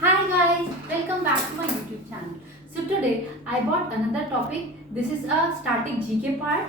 Hi guys, welcome back to my YouTube channel. So today I brought another topic. This is a static GK part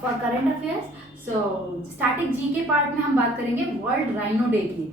for current affairs. So static GK part में हम बात करेंगे World Rhino Day की.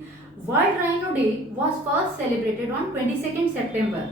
World Rhino Day was first celebrated on 22nd September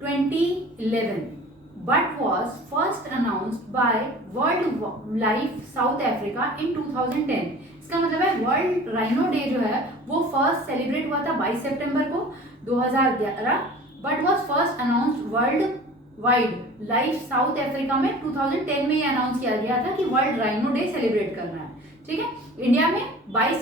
2011 but was first announced by World Life South Africa in 2010. इसका मतलब है world rhino day जो है वो फर्स्ट सेलिब्रेट हुआ था 22 सितंबर को 2011 but was first announced world wide life south Africa में 2010 में ये अनाउंस किया गया था कि वर्ल्ड राइनो डे सेलिब्रेट करना है. ठीक है, इंडिया में 22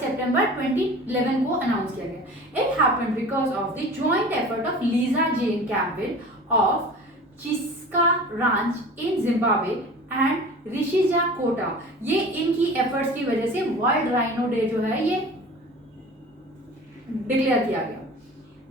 सितंबर 2011 को अनाउंस किया गया. It happened because of the joint effort of Lisa Jane Campbell of चिस्का ranch in Zimbabwe and Rishija Kota. ये इनकी एफर्ट्स की वजह से वर्ल्ड राइनो डे जो है ये डिक्लेयर किया गया.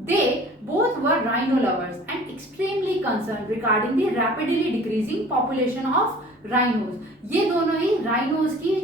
They both were rhino lovers and extremely concerned regarding the rapidly decreasing population of rhinos. ये दोनों ही rhinos की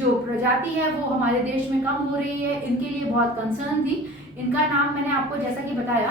जो प्रजाति है वो हमारे देश में कम हो रही है, इनके लिए बहुत कंसर्न थी. इनका नाम मैंने आपको जैसा कि बताया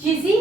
चिजी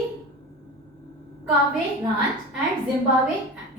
कावे रांच एंड जिम्बाब्वे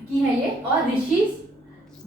की है ये और ऋषि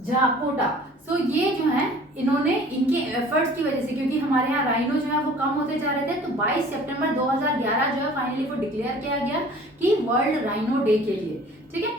जाकोटा. सो ये जो है इन्होंने इनके एफर्ट्स की वजह से, क्योंकि हमारे यहाँ राइनो जो है वो कम होते जा रहे थे, तो 22 सितंबर 2011 जो है फाइनली वो डिक्लेयर किया गया कि वर्ल्ड राइनो डे के लिए. ठीक है,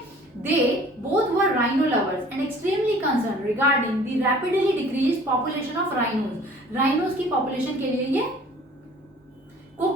they both were rhino lovers and extremely concern regarding the rapidly decrease population of rhinos. Rhinos की पॉपुलेशन के लिए ये को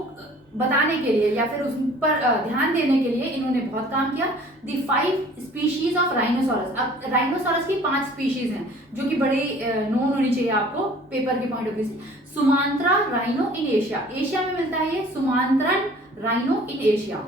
बताने के लिए या फिर उस पर ध्यान देने के लिए इन्होंने बहुत काम किया. दी 5 स्पीशीज ऑफ राइनोसोरस. अब राइनोसोरस की 5 स्पीशीज हैं जो कि बड़े नोन होनी चाहिए आपको पेपर के पॉइंट ऑफ व्यू से. Sumatra rhino in Asia, Asia में मिलता है ये Sumatran rhino in Asia.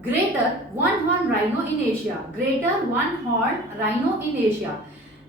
Greater one horn rhino in Asia, greater one horn rhino in Asia.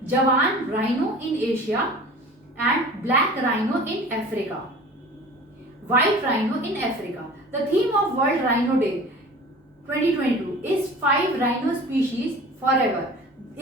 Javan rhino in Asia and black rhino in Africa. White rhino in Africa. The theme of World Rhino Day 2022 is 5 rhino species forever.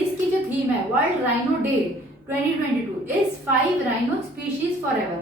इसकी जो theme है World Rhino Day 2022 is 5 rhino species forever.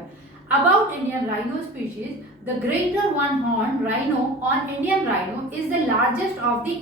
About Indian rhino species, the greater one-horned rhino on Indian rhino is the largest of the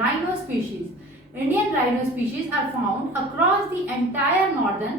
rhino species. Indian rhino species are found across the entire northern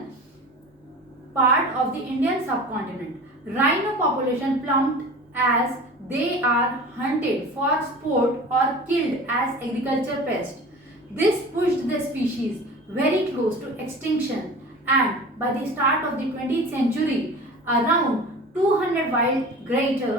part of the Indian subcontinent. Rhino population plummeted as they are hunted for sport or killed as agriculture pests. This pushed the species very close to extinction, and by the start of the 20th century, around 200 wild greater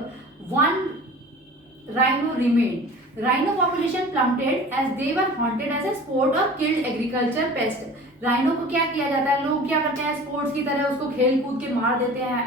one rhino remained. Rhino population plummeted as they were hunted as a sport or killed agriculture pest. Rhino को क्या किया जाता है, लोग क्या करते हैं sports की तरह उसको खेल कूद के मार देते हैं,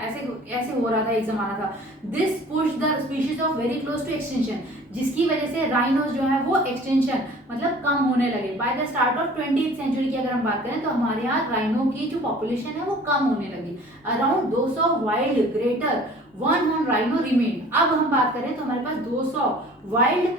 ऐसे हो रहा था एक जमाना था. This push the species of very close to extension, जिसकी वजह से राइनोज जो है वो एक्सटेंशन मतलब कम होने लगे. By the start of 20th century की अगर हम बात करें तो हमारे यहाँ राइनो की जो पॉपुलेशन है वो कम होने लगी. Around 200 wild greater one horn rhino remain. अब हम बात करें तो हमारे पास 200 वाइल्ड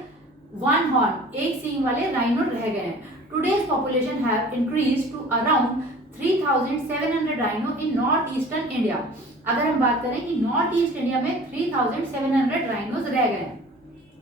वन हॉर्न एक सींग वाले राइनो रह गए हैं. Today's population have increased to around 3,700 rhino in northeastern India. अगर हम बात करें कि नॉर्थ ईस्ट इंडिया में 3,700 राइनोज रह गए.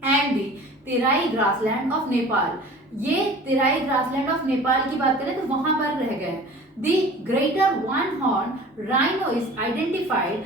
And the Terai grassland of Nepal, ये तेराई ग्रासलैंड ऑफ नेपाल की बात करें तो वहां पर रह गए. The greater one horn rhino is identified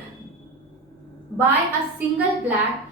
by a single black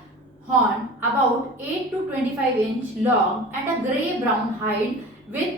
horn about 8 to 25 inch long and a grey brown hide with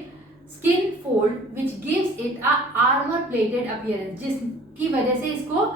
skin fold which gives it a armor plated appearance. जिसकी वजह से इसको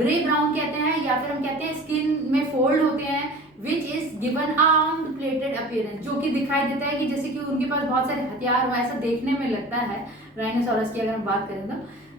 grey brown कहते हैं या फिर हम कहते हैं स्किन में फोल्ड होते हैं which is given armed plated appearance, जो कि दिखाई देता है कि जैसे कि उनके पास बहुत सारे हथियार हो, ऐसा देखने में लगता है राइनोसोरस की अगर हम बात करें तो.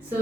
सो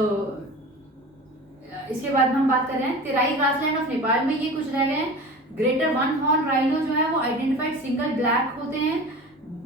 इसके बाद हम बात कर रहे हैं तेराई ग्रासलैंड ऑफ नेपाल में ये कुछ रह गए हैं. ग्रेटर वन हॉर्न राइनो जो है वो आइडेंटिफाइड सिंगल ब्लैक होते हैं,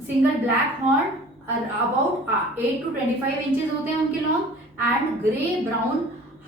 single black horn about 8 to 25 inches होते हैं उनके long and grey brown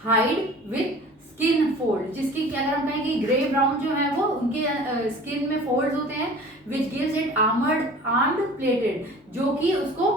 hide with skin fold, जिसकी अगर हम कहें कि ग्रे ब्राउन जो है वो उनके स्किन में फोल्ड्स होते हैं which gives it armed plated, जो कि उसको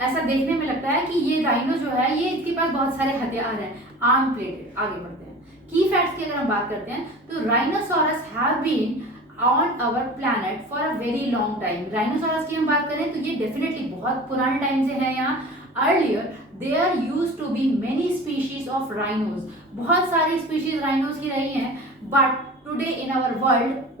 ऐसा देखने में लगता है कि ये राइनो जो है ये इसके पास बहुत सारे हथियार हैं. Arm plated. आगे बढ़ते हैं. की फैक्ट्स की अगर हम बात करते हैं तो rhinoceros have been on our planet for a very long time. Rhinoceros की हम बात करें तो ये डेफिनेटली बहुत पुराने टाइम से है यहाँ। Earlier there used to be many species of rhinos, बहुत सारी स्पीशीज राइनोज की रही हैं, but today in our world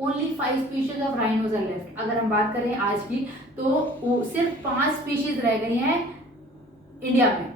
only 5 species of rhinos are left. अगर हम बात करें आज की तो सिर्फ 5 स्पीशीज रह गई हैं इंडिया में,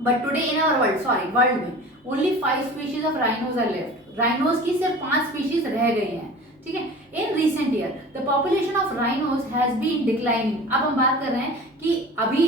but today in our world में only 5 species of rhinos are left. Rhinos की सिर्फ 5 स्पीशीज रह गई हैं, ठीक है। In recent year the population of rhinos has been declining. अब हम बात कर रहे हैं कि अभी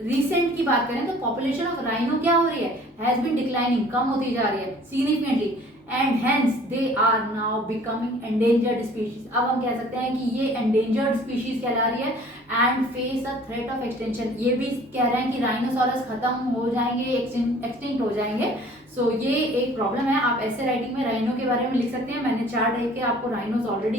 रिसेंट की बात करें तो पॉपुलेशन ऑफ राइनो क्या हो रही है, हैज बीन डिक्लाइनिंग, कम होती जा रही है significantly, and hence they are now becoming endangered species. अब हम कह सकते हैं कि ये एंडेंजर्ड स्पीशीज कहला रही है and face a threat of extension. ये भी कह रहे हैं कि राइनोसोरस खत्म हो जाएंगे, एक्सटिंक्ट हो जाएंगे। सो ये एक प्रॉब्लम है। आप ऐसे राइटिंग में राइनो के बारे में लिख सकते हैं। मैंने 4 टाइप के आपको राइनोस ऑलरेडी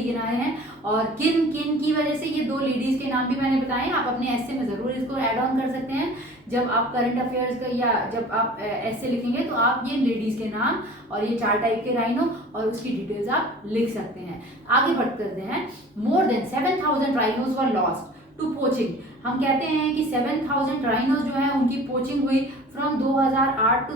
गिनाए हैं और किन किन की वजह से ये 2 लेडीज के नाम भी मैंने बताए हैं। आप अपने ऐसे में जरूर इसको ऐड ऑन कर सकते हैं। जब आप करंट अफेयर्स का या जब आप ऐसे लिखेंगे तो आप ये लेडीज के नाम और ये 4 टाइप के राइनो और उसकी डिटेल्स आप लिख सकते हैं। आगे बढ़ करते हैं। More than 7,000 rhinos were lost to poaching. हम कहते हैं कि 7,000 राइनोज जो है उनकी पोचिंग हुई फ्रॉम 2008 टू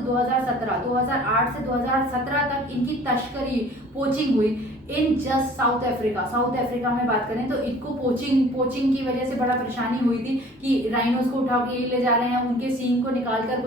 2017। 2008 से 2017 तक इनकी तस्करी पोचिंग हुई इन just South Africa. South Africa में बात करें तो इनको पोचिंग की वजह से बड़ा परेशानी हुई थी कि राइनोज को उठा के ये ले जा रहे हैं, उनके सींग को निकालकर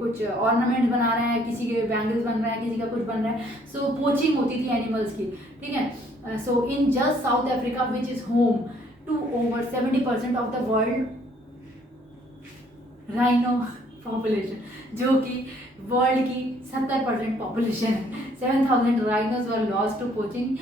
कुछ ऑर्नामेंट्स बना रहे हैं, किसी के बैंगल्स बन रहे हैं, किसी का कुछ बन रहा है। सो पोचिंग होती थी एनिमल्स की, ठीक है। So in just South Africa which is home to over 70% of the world rhino population, जो कि वर्ल्ड की 70% पॉपुलेशन है। 7,000 rhinos were lost to poaching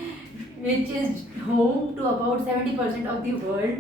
which is home to about 70% of the world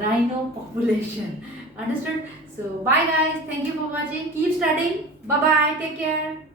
rhino population. Understood? So bye guys, thank you for watching, keep studying, bye bye, take care.